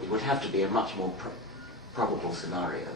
it would have to be a much more probable scenario,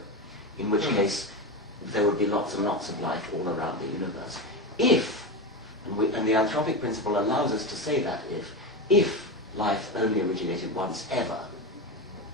in which case there would be lots and lots of life all around the universe. If, and the anthropic principle allows us to say that if life only originated once ever,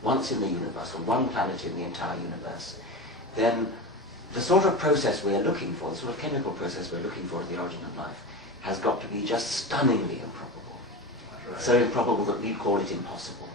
once in the universe, on one planet in the entire universe, then the sort of process we're looking for, the sort of chemical process we're looking for at the origin of life, has got to be just stunningly improbable. Right. So improbable that we'd call it impossible.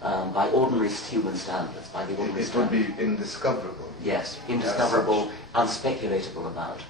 By ordinary human standards, by the ordinary standards. It would be indiscoverable. Yes, indiscoverable, unspeculatable about.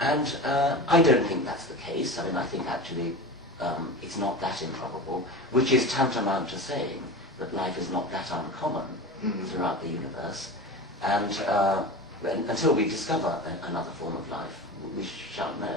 And I don't think that's the case. I mean, I think actually it's not that improbable, which is tantamount to saying that life is not that uncommon throughout the universe. And until we discover another form of life, we shan't know.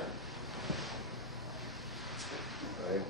Right.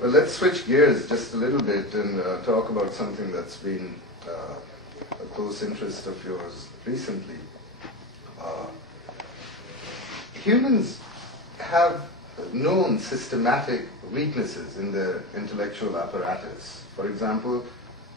Well, let's switch gears just a little bit and talk about something that's been a close interest of yours recently. Humans have known systematic weaknesses in their intellectual apparatus. For example,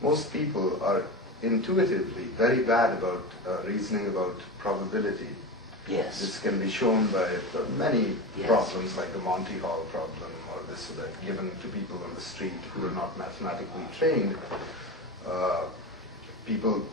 most people are intuitively very bad about reasoning about probability. Yes. This can be shown by many problems like the Monty Hall problem or this or that given to people on the street who are not mathematically trained. People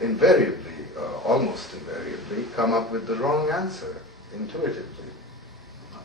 invariably, almost invariably, come up with the wrong answer intuitively.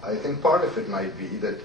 I think part of it might be that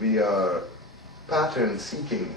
we are pattern-seeking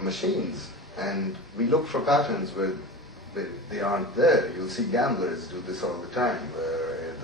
machines, and we look for patterns where they aren't there. You'll see gamblers do this all the time, where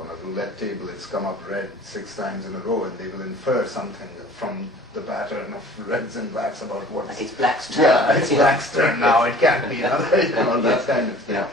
on a roulette table it's come up red 6 times in a row, and they will infer something from the pattern of reds and blacks about what's... It's black's turn. Yeah, it's black's turn now, it can't be another, that kind of thing. Yeah.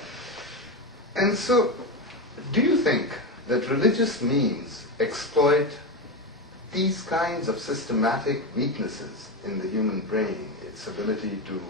And so, do you think that religious means exploit these kinds of systematic weaknesses in the human brain, its ability to,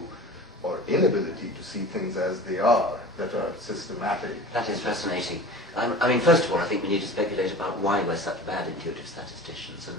or inability to see things as they are, that are systematic? That is fascinating. I mean, first of all, I think we need to speculate about why we're such bad intuitive statisticians.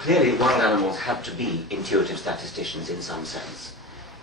Clearly, wild animals have to be intuitive statisticians in some sense.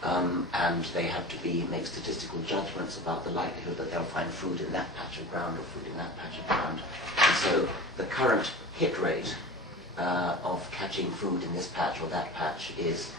And they have to make statistical judgments about the likelihood that they'll find food in that patch of ground or food in that patch of ground. And so the current hit rate of catching food in this patch or that patch is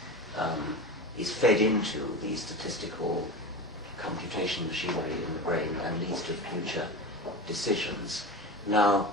fed into the statistical computation machinery in the brain and leads to future decisions. Now,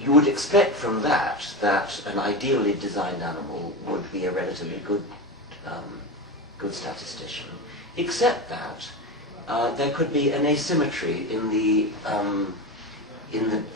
you would expect from that an ideally designed animal would be a relatively good statistician, except that there could be an asymmetry in the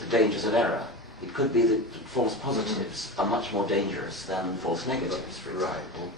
dangers of error. It could be that false positives are much more dangerous than false negatives, for example.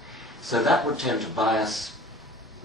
So that would tend to bias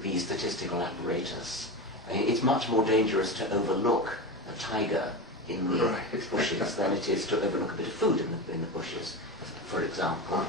the statistical apparatus. I mean, it's much more dangerous to overlook a tiger in the bushes than it is to overlook a bit of food in the bushes, for example.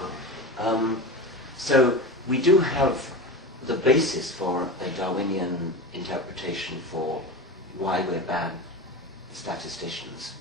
So we do have the basis for a Darwinian interpretation for why we're bad statisticians,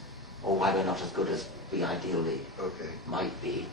or why we're not as good as we ideally might be.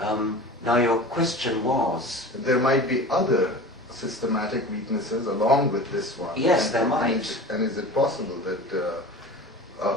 Now your question was... There might be other systematic weaknesses along with this one. Yes, there might. And is it possible that...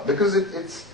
because it's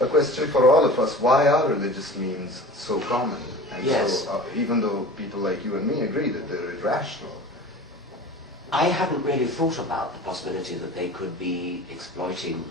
a question for all of us, why are religious means so common? And yes. So, even though people like you and me agree that they're irrational. I hadn't really thought about the possibility that they could be exploiting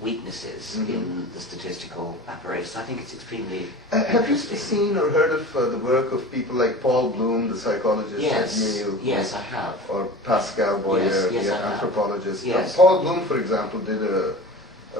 weaknesses in the statistical apparatus. I think it's extremely Have you seen or heard of the work of people like Paul Bloom, the psychologist at Yale? Yes, I have. Or Pascal Boyer, yes, the anthropologist. Yes. Paul Bloom, for example, did a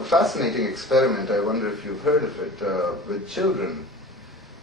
fascinating experiment, I wonder if you've heard of it, with children,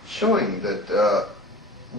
showing that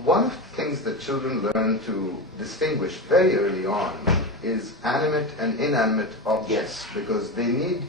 one of the things that children learn to distinguish very early on is animate and inanimate objects, because they need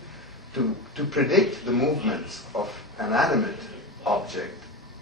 to predict the movements of an animate object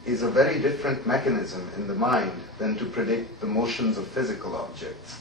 is a very different mechanism in the mind than to predict the motions of physical objects.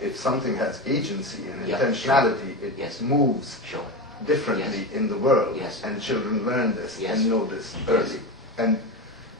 if something has agency and Yeah, intentionality, it Yes. moves Sure. differently in the world, Yes. and children learn this Yes. and know this early. And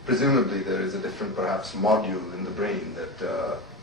presumably there is a different, perhaps, module in the brain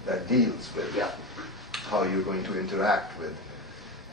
that deals with Yeah. how you're going to interact with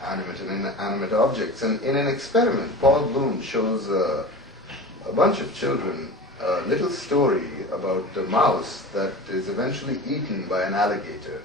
animate and inanimate objects. And in an experiment, Paul Bloom shows a bunch of children a little story about a mouse that is eventually eaten by an alligator,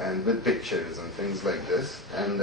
and with pictures and things like this, and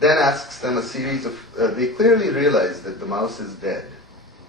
then asks them a series of, they clearly realize that the mouse is dead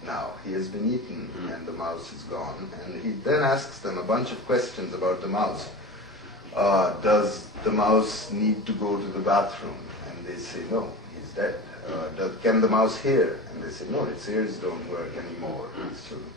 now. He has been eaten and the mouse is gone, and he then asks them a bunch of questions about the mouse. Does the mouse need to go to the bathroom? And they say, no, he's dead. Can the mouse hear? And they say, no, its ears don't work anymore. These children.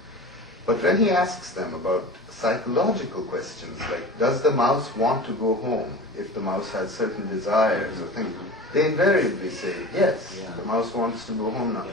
But when he asks them about psychological questions, like, does the mouse want to go home if the mouse has certain desires or things, they invariably say, yes, the mouse wants to go home now.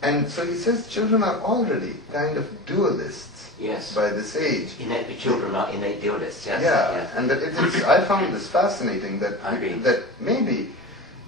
And so he says children are already kind of dualists by this age. Children are innate dualists, yes. Yeah, and that I found this fascinating, that maybe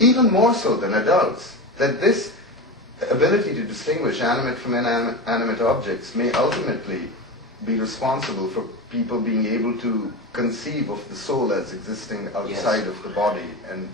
even more so than adults, that this ability to distinguish animate from inanimate objects may ultimately be responsible for people being able to conceive of the soul as existing outside of the body, and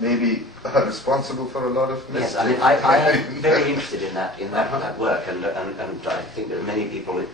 maybe responsible for a lot of mischief. Yes, I am very interested in that work, and I think that many people it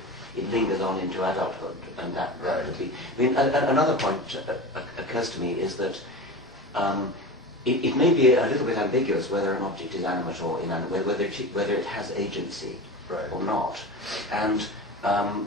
lingers on into adulthood, and that rapidly. I mean, another point occurs to me is that it may be a little bit ambiguous whether an object is animate or inanimate, whether it has agency or not, and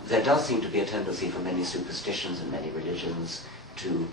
there does seem to be a tendency for many superstitions and many religions to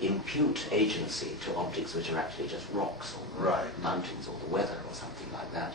impute agency to objects which are actually just rocks or mountains or the weather or something like that.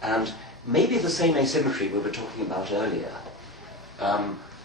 And maybe the same asymmetry we were talking about earlier,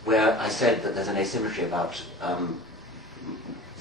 where I said that there's an asymmetry about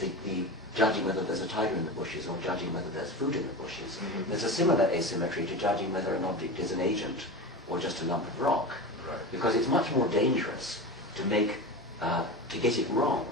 the judging whether there's a tiger in the bushes or judging whether there's food in the bushes. There's a similar asymmetry to judging whether an object is an agent or just a lump of rock, because it's much more dangerous to get it wrong.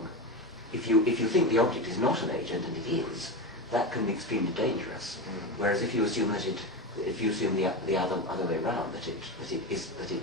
If you think the object is not an agent, and it is, that can be extremely dangerous. Whereas if you assume the other way around, that it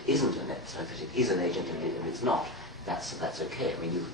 isn't an agent, so that it is an agent and it's not, that's okay. I mean, you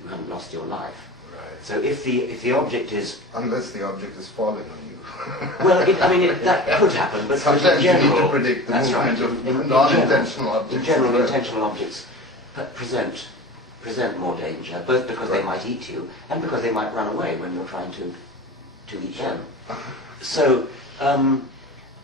haven't lost your life. So if the object is, unless the object is falling on you. Well, that could happen, but sometimes in general, you need to predict the movement of non-intentional objects. In general, intentional objects present more danger, both because they might eat you and because they might run away when you're trying to eat them. So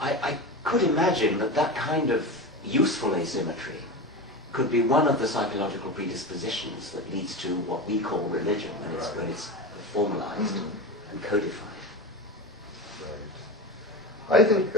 I could imagine that kind of useful asymmetry could be one of the psychological predispositions that leads to what we call religion when it's formalized and codified. I think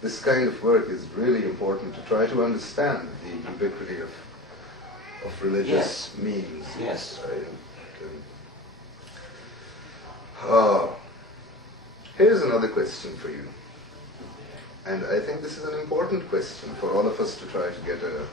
this kind of work is really important to try to understand the ubiquity of religious means. Yes. Here's another question for you. And I think this is an important question for all of us to try to get a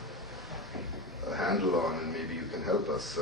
handle on, and maybe you can help us.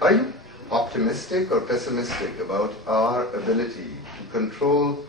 Are you optimistic or pessimistic about our ability to control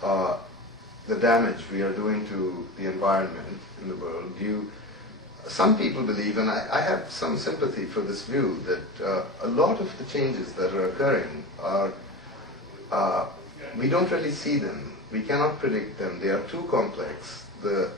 the damage we are doing to the environment in the world? Some people believe, and I have some sympathy for this view, that a lot of the changes that are occurring are, we don't really see them. We cannot predict them. They are too complex. The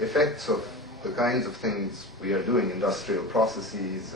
effects of the kinds of things we are doing, industrial processes,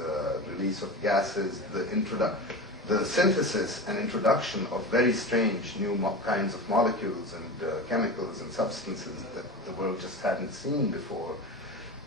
release of gases, the synthesis and introduction of very strange new kinds of molecules and chemicals and substances that the world just hadn't seen before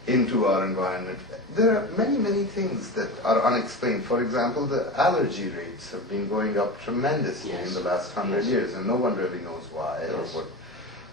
into our environment. There are many, many things that are unexplained. For example, the allergy rates have been going up tremendously in the last 100 years, and no one really knows why or what.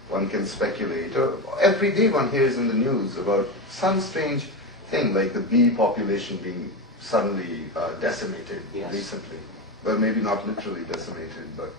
One can speculate. Every day one hears in the news about some strange thing, like the bee population being suddenly decimated recently. Well, maybe not literally decimated, but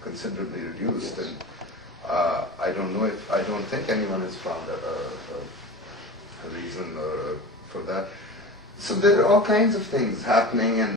considerably reduced. And I don't think anyone has found a reason for that. So there are all kinds of things happening, and